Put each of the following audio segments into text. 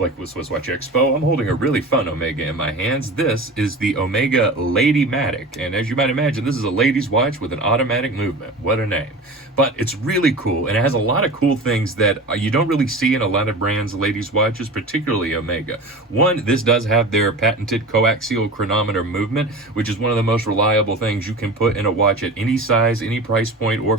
Blake with SwissWatchExpo. I'm holding a really fun Omega in my hands. This is the Omega Ladymatic, and as you might imagine, this is a lady's watch with an automatic movement. What a name. But it's really cool, and it has a lot of cool things that you don't really see in a lot of brands' ladies' watches, particularly Omega. One, this does have their patented Coaxial chronometer movement, which is one of the most reliable things you can put in a watch at any size, any price point, or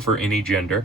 for any gender.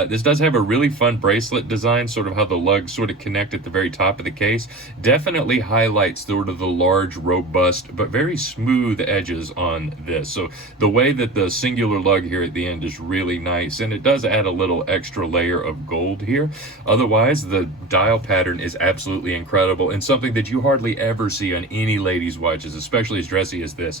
This does have a really fun bracelet design, sort of how the lugs sort of connect at the very top of the case. Definitely highlights sort of the large, robust, but very smooth edges on this. So the way that the singular lug here at the end is really nice, and it does add a little extra layer of gold here. Otherwise, the dial pattern is absolutely incredible, and something that you hardly ever see on any ladies' watches, especially as dressy as this,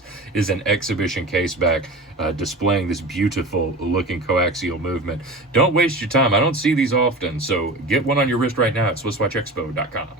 is an exhibition case back displaying this beautiful looking coaxial movement. Don't waste your time. I don't see these often, so get one on your wrist right now at SwissWatchExpo.com.